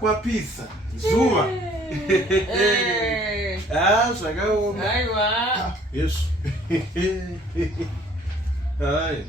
kwapisa zuva. Zvakaoma. Aiwa. Yesu.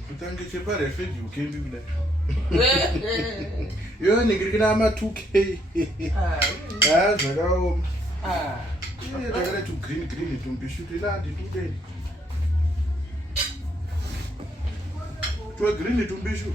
Kutange chepa refugee ukembi kudai. Yo ningirikina ama 2K. Zvakaoma. Takada tu green tumbishuti landi tudeni. Tu green tumbishu.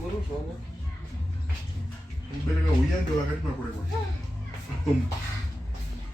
Murora. Mbele uyendo wakati makure kwa.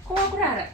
Kwa kurara.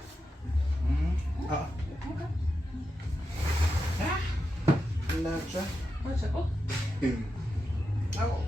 Nacha. Wacha ko. Oh.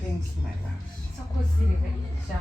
Thanks my love. Sakozile kaisha.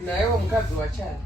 Naye mukadzi wachana.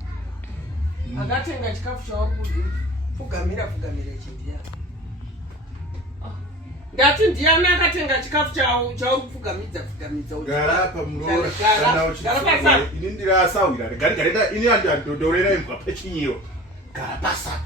Akatenga chikafu chawakudu. Fugamira chindiya. Ngati ndiyani akatenga chikafu chauri kufugamidza. Garapa Murora. Kana ini ndirasawira. Garida ini andodorera imba pechinyiyo. Garapasa.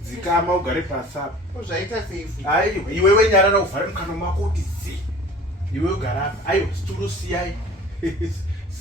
Zikama ugare pasa. Zvaita seifu. Aiwa, iwewe nyarara uvhare mukano mako kuti zi. Iwewe garapa. Aiwa, situru siyai.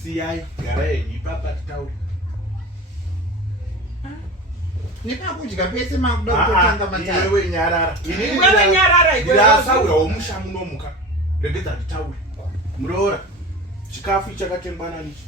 Siyai, garai ipapa titauri. Nepakudya pese makuda kutotanga matatu. Iwewe nyarara. Iwewe nyarara iwewe. Ndasawira womusha munomuka. Regedza nditauri. Murora. Chikafu chakatengwana nichi.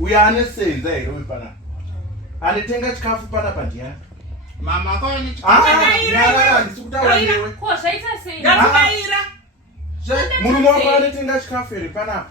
Uya ane senza here wepana. Anetenga chikafu pana pandiani. Mama kwani nyarara ndisikutaura newe. Ko zvaita sei? Ngatibaira. Murume wako anetenga chikafu here panapa.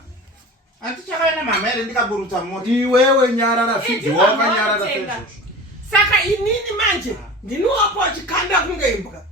Atichakaenda mama here ndikaburutsa moto. Iwewe nyarara fiji wakanyarara sezvo. Saka inini manje ndinopa chikanda kunge imbwa.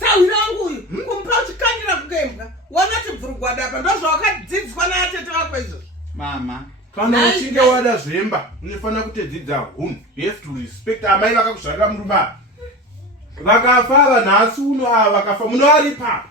Saurangu uyu kumpa chikandira kunge imbwa. Wanati bvurugwada apa ndozvo wakadzidziswa naatete wako izvo. Mama kana uchinge wada zvemba unofanira kuteedzidza hunhu. You have to respect amai vakakuzvarira murume. Vakafa vanhasi uno ava vakafa munoaripa.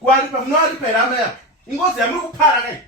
Kuaripa munoaripa here amai ava. Ingozi yamuri kupara kai.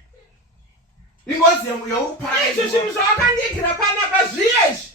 Ingozi yaurupara. Izvo zvinhu zvawakandigira panapa zviyezvi.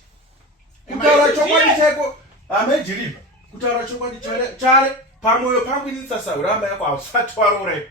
Kutaura chokwadi cheko amejiripa. Kutaura chokwadi chare pamwoyo pangu ini tsasaura amai yako hausati waroora.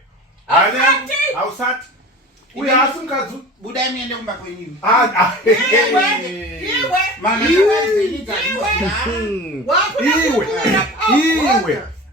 Hausati. Uye asi mukadzi budai muende kumba kwenyu.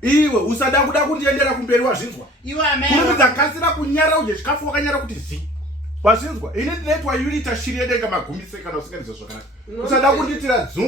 Iwe usada kuda kundiendera kumberi wazvinzwa. Kurumidza kasira kunyara uje chikafu wakanyara kuti zi. Wazvinzwa? Ini ndinetwa yuri tashiri yedenga magumi sekana usinganizo zvakanaka. Usada kunditira